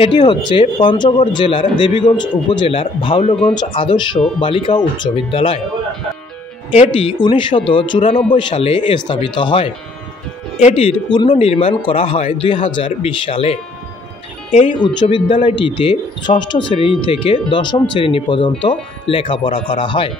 এটি হচ্ছে পঞ্চগড় জেলার দেবীগঞ্জ উপজেলার ভাওলগঞ্জ আদর্শ বালিকা উচ্চ বিদ্যালয়। এটি 1994 সালে স্থাপিত হয়। এটির পুনর্নির্মাণ করা হয় 2020 সালে। এই উচ্চ বিদ্যালয়টিতে 6ষ্ঠ শ্রেণী থেকে 10ম শ্রেণী পর্যন্ত লেখাপড়া করা হয়।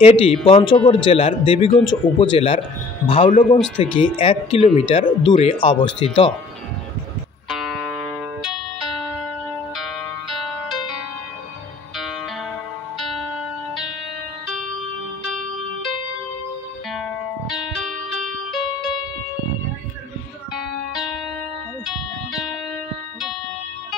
এটি পঞ্চগড় জেলার দেবীগঞ্জ উপজেলার ভাওলগঞ্জ থেকে 1 কিলোমিটার দূরে অবস্থিত।